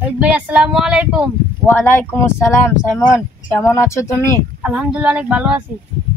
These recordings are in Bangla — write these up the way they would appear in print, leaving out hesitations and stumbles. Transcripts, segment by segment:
ভাই আসসালামু আলাইকুম। ওয়ালাইকুম আসসালাম। সাইমন, কেমন আছো তুমি? আলহামদুলিল্লাহ অনেক ভালো আছি।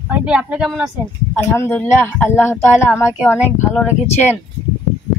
ভাই আপনি কেমন আছেন? আলহামদুলিল্লাহ, আল্লাহ তাআলা আমাকে অনেক ভালো রেখেছেন।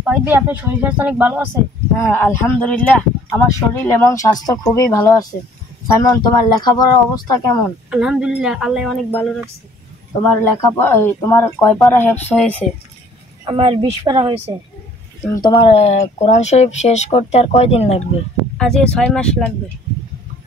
ভাই আপনার শরীর স্বাস্থ্য অনেক ভালো আছে? হ্যাঁ আলহামদুলিল্লাহ, আমার শরীর এবং স্বাস্থ্য খুবই ভালো আছে। সাইমন, তোমার লেখাপড়ার অবস্থা কেমন? আলহামদুলিল্লাহ, আল্লাহ অনেক ভালো রাখছে। তোমার কয় পারা হেফজ হয়েছে? আমার 20 পারা হয়েছে। তোমার কোরআন শরীফ শেষ করতে আর কয়দিন লাগবে? আজ 6 মাস লাগবে।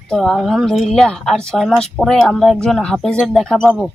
তো আলহামদুলিল্লাহ, আর 6 মাস পরে আমরা একজন হাফেজের দেখা পাবো।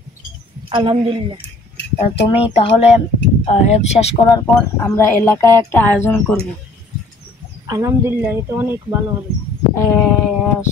আলহামদুলিল্লাহ। তুমি তাহলে হেফজ শেষ করার পর আমরা এলাকায় একটা আয়োজন করব। আলহামদুলিল্লাহ, এটা অনেক ভালো হবে।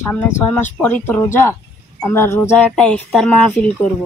সামনে 6 মাস পরই তো রোজা, আমরা রোজা একটা ইফতার মাহফিল করব।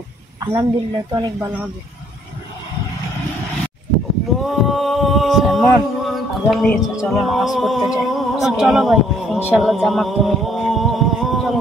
আলহামদুলিল্লাহ, তো অনেক ভালো হবে। সাইমন, আজান দিয়েছে, চলো নামাজ পড়তে যাই। চলো ভাই, ইনশাআল্লাহ জামাত তুমি। চলো।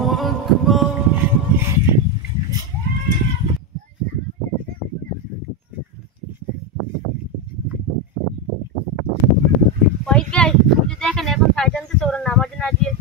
দেখেন এখন ফাইজান দিতে ওরা নামাজে না দিয়ে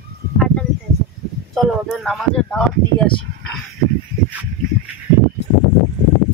আড্ডা দিতে আছে। চলো ওদের নামাজের দাওয়াত দিয়ে আসি।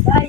ভাই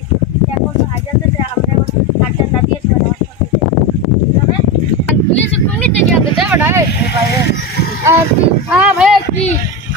এখন ফাইজান দিতে আমরা এখন আড্ডা না দিয়ে নামাজ পড়তে যাই।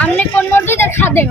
আপনি কোন মসজিদে খাদেন?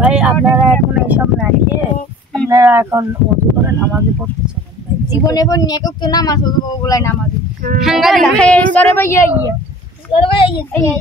ভাই আপনারা এখন এইসব না খেয়ে আপনারা এখন ওযু করে নামাজে পড়তে চলেন ভাই। জীবনে নিয়ে তো নামাজ ওগুলাই নামাজ হাঙ্গারি খেয়ে সরে ভাইয়া ইয়া সরে ভাইয়া ইয়া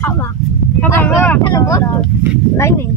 খাবা লাই নেই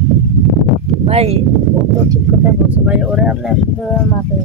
ভাই ও তো ঠিক কথা বলছে ভাই, ওরে আপনার শুধু মাথায়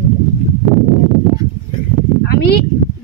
আমি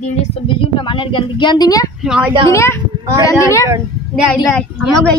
দিনে 24 ঘন্টা মানের জ্ঞান দিনে আমাকে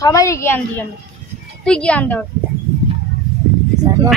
সবাই জ্ঞান দিই তুই জ্ঞান দাও।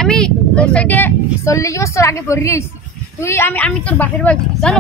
আমি তোর সাইডে 40 বছর আগে পড়ে গেছি। তুই আমি তোর বাপের ভাই জানো।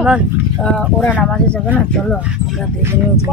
ওরা নামাজে যাবে না, চলো আমরা দুজনে যাই।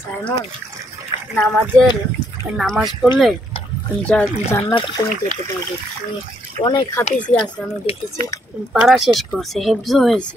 সাইমন, নামাজ পড়লে জান্নাত তুমি যেতে পারবে। তুমি অনেক হাফিজি আছে, আমি দেখেছি পারা শেষ করছে, হেফজও হয়েছে,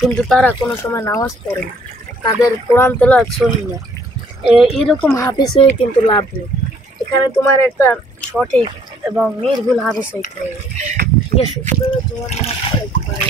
কিন্তু তারা কোনো সময় নামাজ পড়ে না, তাদের কোরআন তেলাওয়াত সহি না। এরকম হাফিজ হয়ে কিন্তু লাভ নেই। এখানে তোমার একটা সঠিক এবং নির্ভুল হাফিজ হইতে হবে, ঠিক আছে? তোমার নামাজ পড়াইতে পারে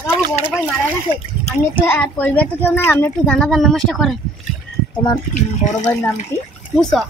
আমার বড় ভাই মারা গেছে, আপনি তো আর পরিবার তো কেউ নাই, আপনি একটু জানাজার নামাজটা করেন। তোমার বড় ভাইয়ের নাম কি? মুসা।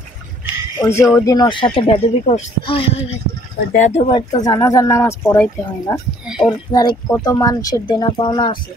ওই যে ওই দিন ওর সাথে বেদবি করছে, ওই বেদবার তো জানাজার নামাজ পড়াইতে হয় না, ওর কত মানুষের দেনা পাওনা আছে।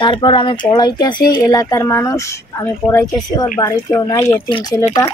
তারপর আমি পড়াইতেছি, এলাকার মানুষ, আমি পড়াইতেছি, ওর বাড়িতেও নাই এতিম ছেলেটা,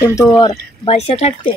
কিন্তু ওর বাইসে থাকতে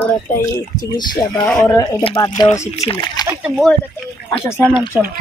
ওর একটা চিকিৎসা বা ওর এটা বাদ দেওয়া উচিত ছিল। আচ্ছা সাইমন, চলো।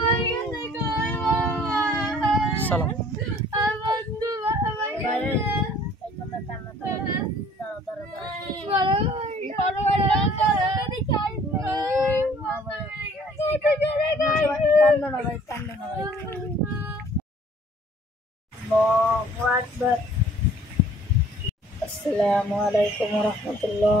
আসসালামু আলাইকুম রহমতুল্লাহ।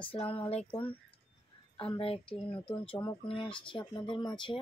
আসসালামু আলাইকুম। আমরা একটি নতুন চমক নিয়ে আসছি আপনাদের মাঝে।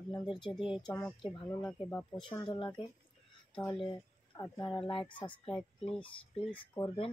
আপনাদের যদি এই চমকটি ভালো লাগে বা পছন্দ লাগে তাহলে আপনারা লাইক সাবস্ক্রাইব প্লিজ করবেন।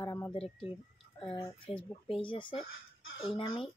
আর আমাদের একটি ফেসবুক পেজ আছে, এই নামেই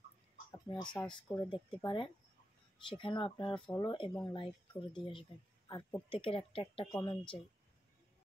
আপনারা সার্চ করে দেখতে পারেন। সেখানেও আপনারা ফলো এবং লাইক করে দিয়ে আসবেন। আর প্রত্যেকের একটা কমেন্ট চাই।